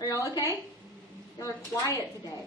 Are y'all okay? Y'all are quiet today.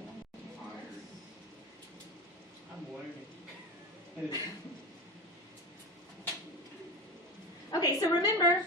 I'm learning. Okay, so remember,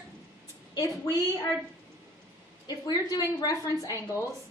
if we're doing reference angles,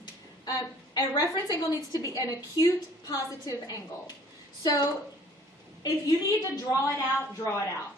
a reference angle needs to be an acute positive angle. So if you need to draw it out, draw it out.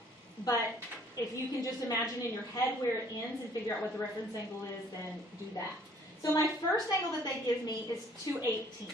But if you can just imagine in your head where it ends and figure out what the reference angle is, then do that. So my first angle that they give me is 218.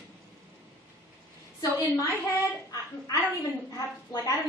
So in my head, I don't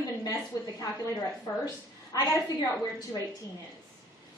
even mess with the calculator at first. I got to figure out where 218 is.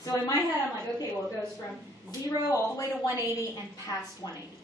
So in my head, I'm like, okay, well, it goes from 0 all the way to 180 and past 180,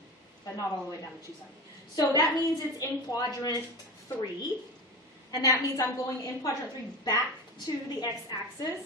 but not all the way down to 270. So that means it's in quadrant 3, and that means I'm going in quadrant 3 back to the x-axis.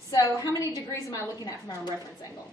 So how many degrees am I looking at from our reference angle?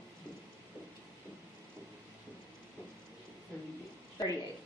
38.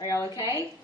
Are y'all okay?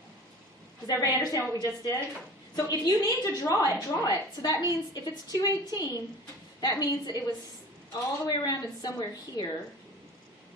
Does everybody understand what we just did? So if you need to draw it, draw it. So that means if it's 218, that means that it was all the way around and somewhere here.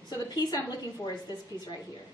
So the piece I'm looking for is this piece right here,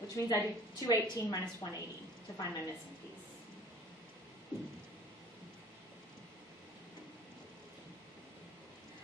which means I do 218 minus 180 to find my missing piece.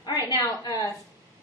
All right, now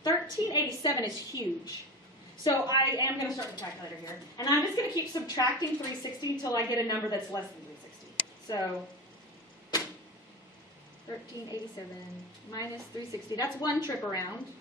1387 is huge. So I am going to start the calculator here. And I'm just going to keep subtracting 360 until I get a number that's less than 360. So 1387 minus 360. That's 1 trip around.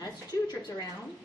That's 2 trips around.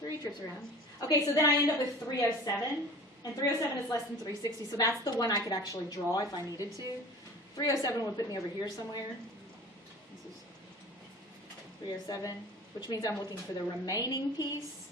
3 trips around. Okay, so then I end up with 307. And 307 is less than 360. So that's the one I could actually draw if I needed to. 307 would put me over here somewhere. 307, which means I'm looking for the remaining piece.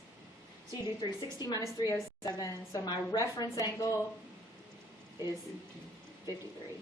So you do 360 minus 307. So my reference angle is 53.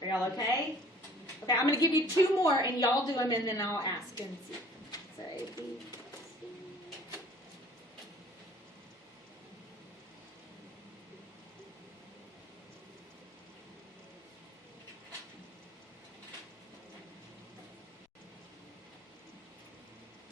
Are y'all okay? Okay, I'm going to give you 2 more, and y'all do them, and then I'll ask and see. So AP.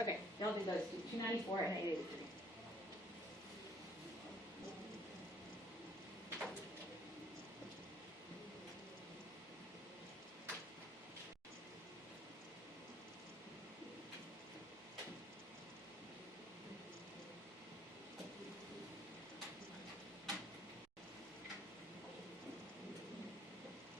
Okay, y'all do those two, 294 and 883.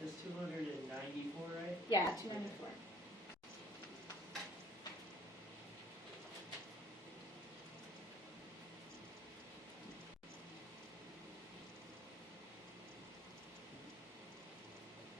That's 294, right? Yeah, 294.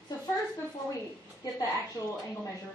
So first, before we get the actual angle measure,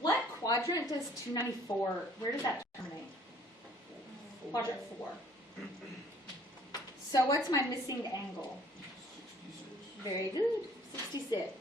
what quadrant does 294, where does that terminate? Quadrant 4. So what's my missing angle? 66. Very good, 66.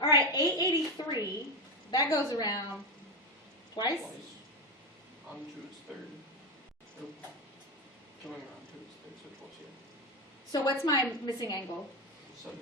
All right, 883, that goes around twice? Twice. On to its third. Or going around to its third, so twice, yeah. So what's my missing angle? 17.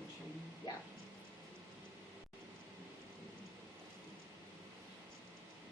Yeah.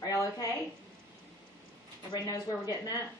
Are y'all okay? Everybody knows where we're getting at?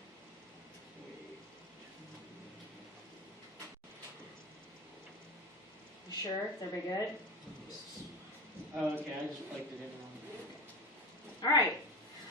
You sure? Is everybody good? Oh, okay, I just plugged it in wrong. All right.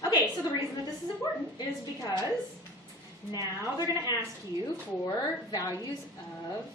Okay, so the reason that this is important is because now they're going to ask you for values of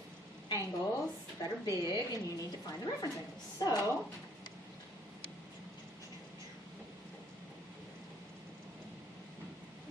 angles that are big, and you need to find the reference angles. So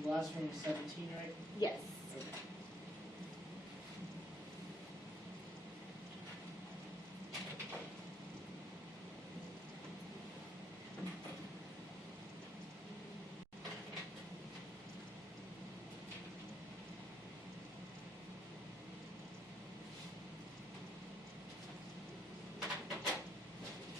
And the last one was 17, right? yes. Okay.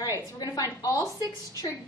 All right, so we're going to find all 6 trig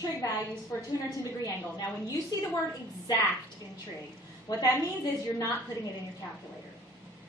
values for a 210-degree angle. Now, when you see the word exact in trig, what that means is you're not putting it in your calculator.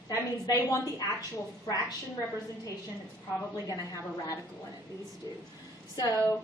That means they want the actual fraction representation. It's probably going to have a radical in it. These do. So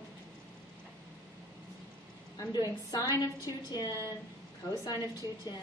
I'm doing sine of 210, cosine of 210,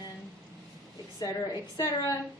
etc., etc.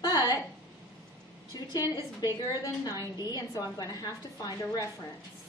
But 210 is bigger than 90, and so I'm going to have to find a reference.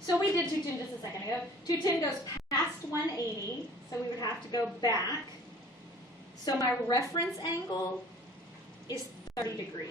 So we did 210 just a second ago. 210 goes past 180, so we would have to go back. So my reference angle is 30 degrees.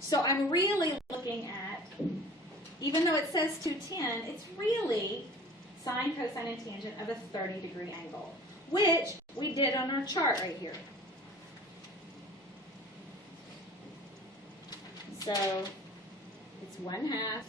So I'm really looking at, even though it says 210, it's really sine, cosine, and tangent of a 30-degree angle, which we did on our chart right here. So it's 1/2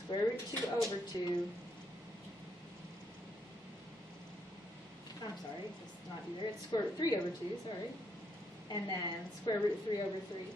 square root 2 over 2. I'm sorry, it's not either. It's square root 3 over 2, sorry. And then square root 3 over 3.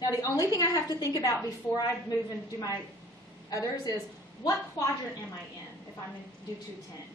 Now, the only thing I have to think about before I move and do my others is, what quadrant am I in if I'm going to do 210?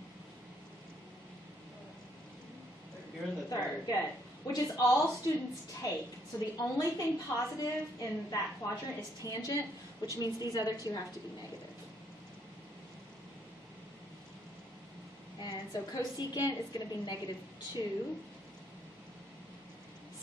You're in the Third, good. Which is all students take. So the only thing positive in that quadrant is tangent, which means these other two have to be negative. And so cosecant is going to be -2.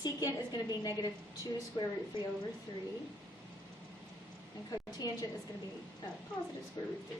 Secant is going to be -2 square root 3 over 3. And cotangent is going to be positive square root 3.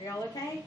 Are y'all okay?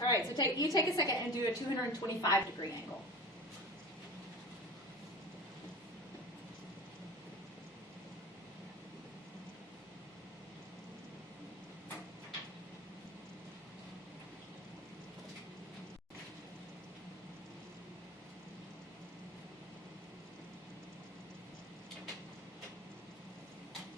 All right, so take a second and do a 225-degree angle.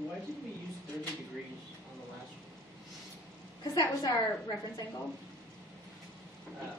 Why didn't we use 30 degrees on the last Because that was our reference angle. one?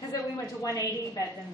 Because then we went to 180, but then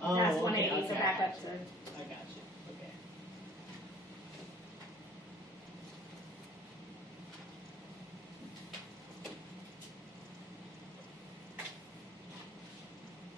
Oh, past okay, 180, so okay, back I up got to. you. I got you. Okay.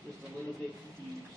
Just a little bit confused.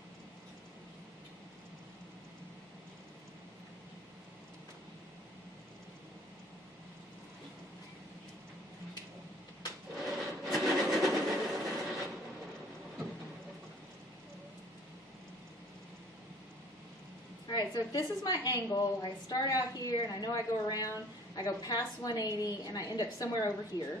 All right, so if this is my angle, I start out here, and I know I go around, I go past 180, and I end up somewhere over here.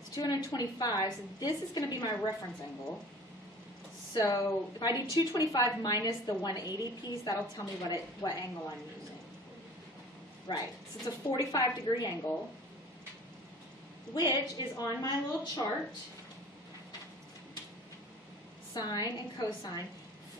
It's 225, so this is going to be my reference angle. So if I do 225 minus the 180 piece, that'll tell me what angle I'm using. Right, so it's a 45-degree angle. which is on my little chart. Sine and cosine.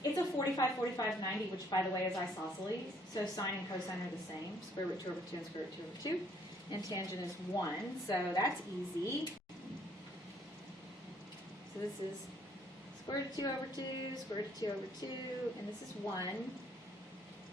It's a 45, 45, 90, which by the way is isosceles. So sine and cosine are the same. Square root 2 over 2 and square root 2 over 2. And tangent is 1, so that's easy. So this is square root of 2 over 2, square root of 2 over 2, and this is 1.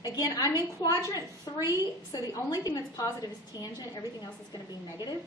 Again, I'm in quadrant 3, so the only thing that's positive is tangent. Everything else is going to be negative.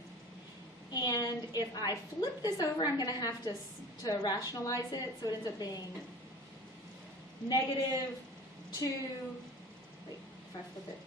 And if I flip this over, I'm going to have to rationalize it, so it ends up being negative 2. Wait, if I flip it.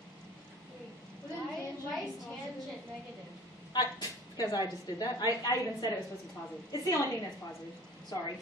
Why is tangent negative? Because I just did that. I even said it was supposed to be positive. It's the only thing that's positive. Sorry.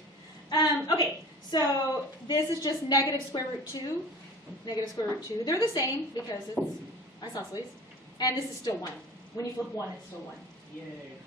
Okay, so this is just negative square root 2. Negative square root 2. They're the same because it's isosceles. And this is still 1. When you flip 1, it's still 1. Yay.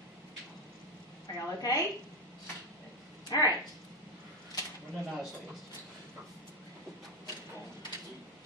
Are y'all okay? All right. Running out of space.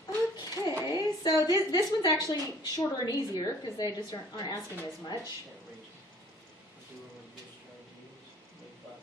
Okay, so this one's actually shorter and easier because they just aren't asking as much. Can't wait. I'll do what we're just trying to use. Like,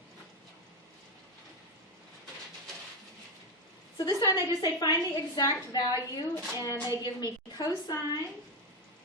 So this time they just say find the exact value, and they give me cosine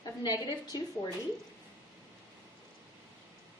of negative 240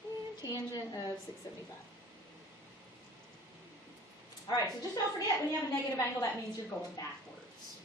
and tangent of 675. All right, so just don't forget when you have a negative angle, that means you're going backwards.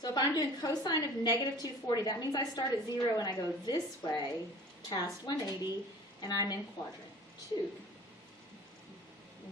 So if I'm doing cosine of negative 240, that means I start at 0 and I go this way past 180, and I'm in quadrant 2.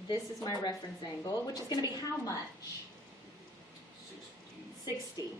This is my reference angle, which is going to be how much? 60.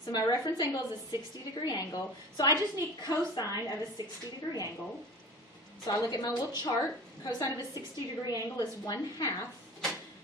So my reference angle is a 60-degree angle. So I just need cosine of a 60-degree angle. So I look at my little chart. Cosine of a 60-degree angle is 1/2.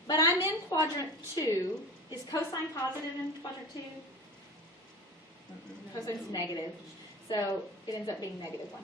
But I'm in quadrant 2. Is cosine positive in quadrant 2? Cosine's negative. So it ends up being negative 1/2.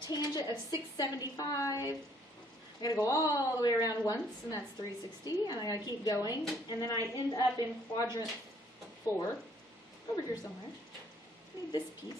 Tangent of 675. I gotta go all the way around once, and that's 360, and I gotta keep going, and then I end up in quadrant 4, over here somewhere. I need this piece.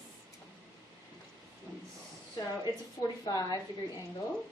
So it's a 45-degree angle,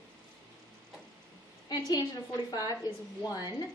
and tangent of 45 is 1,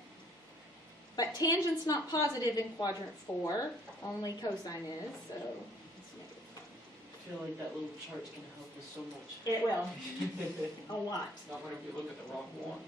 but tangent's not positive in quadrant 4, only cosine is, so it's negative. I feel like that little chart's going to help us so much. It will, a lot. Not when you look at the wrong one.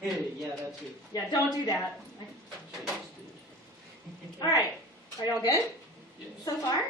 Yeah, that too. Yeah, don't do that. Actually, I just did. All right, are y'all good Yes. so far?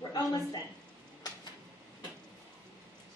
We're almost done.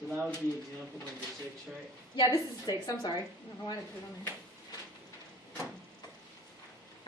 So that would be example number 6, right? Yeah, this is 6. I'm sorry. I don't know why I didn't put it on there.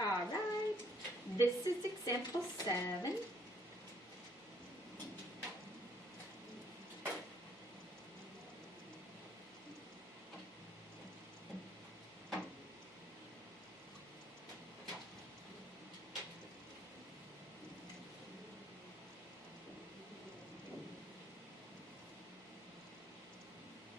All right. This is example 7.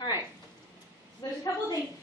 All right. So there's a couple of things.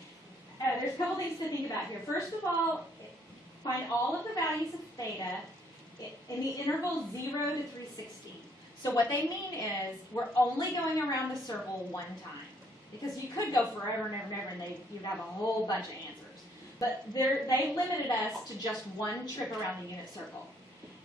To think about here. First of all, find all of the values of theta in the interval 0 to 360. So what they mean is we're only going around the circle one time, because you could go forever and ever and ever, and you'd have a whole bunch of answers. But they limited us to just one trip around the unit circle.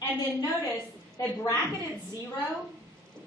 And then notice They bracketed 0,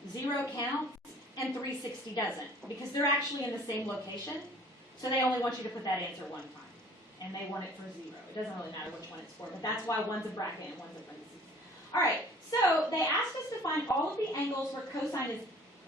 0 counts, and 360 doesn't, because they're actually in the same location. So they only want you to put that answer one time, and they want it for 0. It doesn't really matter which one it's for, but that's why one's a bracket and one's a parentheses. All right, so they asked us to find all of the angles where cosine is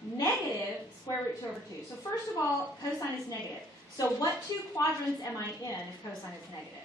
negative square root 2 over 2. So first of all, cosine is negative. So what two quadrants am I in if cosine is negative?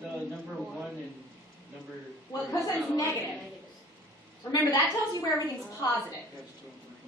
The number 1 and number. Well, cosine is negative. Remember, that tells you where everything's positive.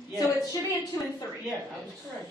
Yeah. So it should be in 2 and 3. Yeah, I was correct.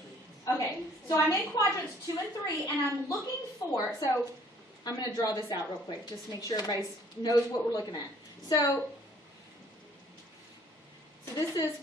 Okay, so I'm in quadrants 2 and 3, and I'm looking for, so I'm going to draw this out real quick, just to make sure everybody knows what we're looking at. So this is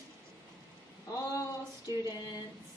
all students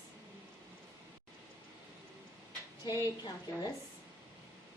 take calculus,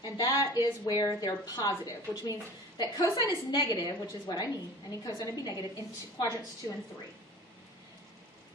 and that is where they're positive, which means that cosine is negative, which is what I need. I need cosine to be negative in quadrants 2 and 3.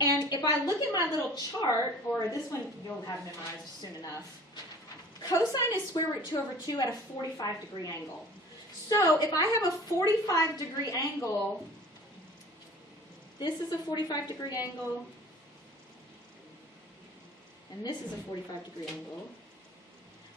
And if I look at my little chart, or this one you'll have memorized soon enough, cosine is square root 2 over 2 at a 45-degree angle. So if I have a 45-degree angle, this is a 45-degree angle, and this is a 45-degree angle.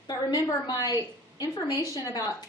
But remember, my information about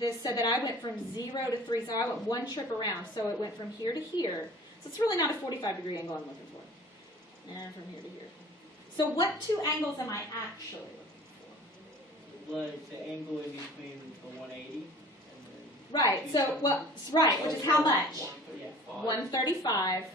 this said that I went from 0 to 3, so I went one trip around. So it went from here to here. So it's really not a 45-degree angle I'm looking for. And from here to here. So what two angles am I actually looking for? Was the angle in between the 180 and then. Right, so, well, right, which is how much? 135. 135. And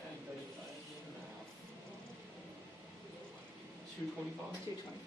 225. 225.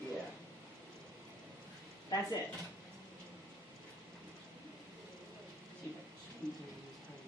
Yeah. That's it. See if I can squeeze in this tiny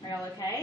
little. Are y'all okay?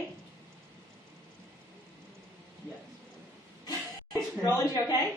Yes. Roland, you okay?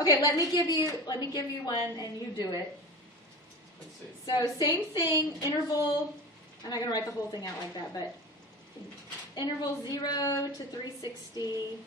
Okay, let me give you one and you do it. Let's see. So same thing, interval, I'm not going to write the whole thing out like that, but interval 0 to 360,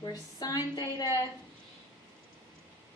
where sine theta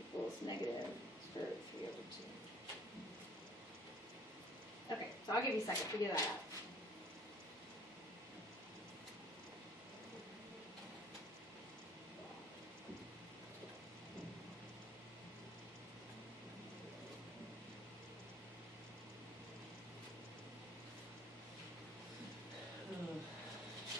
equals negative square root 3 over 2. Okay, so I'll give you a second to figure that out.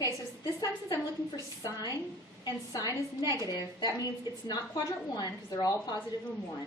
Okay, so this time since I'm looking for sine, and sine is negative, that means it's not quadrant 1, because they're all positive in 1.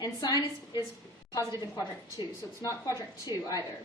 And sine is positive in quadrant 2, so it's not quadrant 2 either.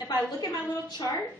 If I look at my little chart,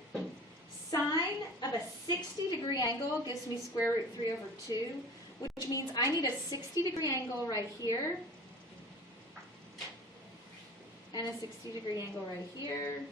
sine of a 60-degree angle gives me square root 3 over 2, which means I need a 60-degree angle right here, and a 60-degree angle right here,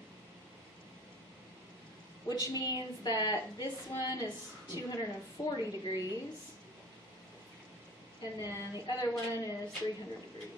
which means that this one is 240 degrees, and then the other one is 300 degrees.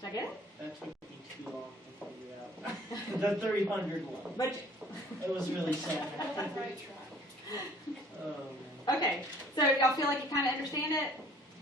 Did I get it? That took me too long to figure out. The 300 one. But It was really sad. Right track. okay, so y'all feel like you kind of understand it?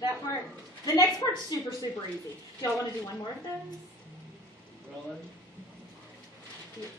That part? The next part's super, super easy. Do y'all want to do one more of those? Roland?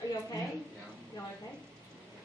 Are you okay? Yeah. Y'all okay?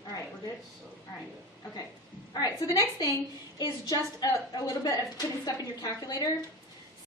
All right, we're good? All right, okay. All right, so the next thing is just a little bit of putting stuff in your calculator.